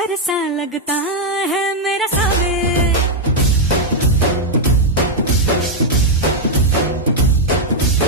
पर सा लगता है मेरा सावे।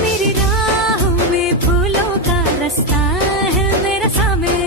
मेरी राहों में फूलों का रास्ता है मेरा सावे।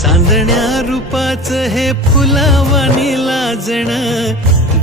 चांदण्या रूपाचं हे फुलावानी लाजण,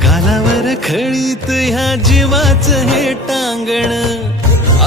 गालावर खळीत ह्या जीवाचं हे टांगण,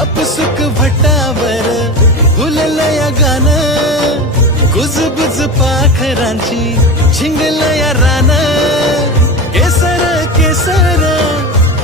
आपसुक भटावर फुललं या गाणं, गुजबुज पाखरांची झिंगलं या रानं, केसर केसर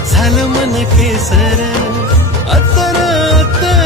झालं मन केसर, अत्तर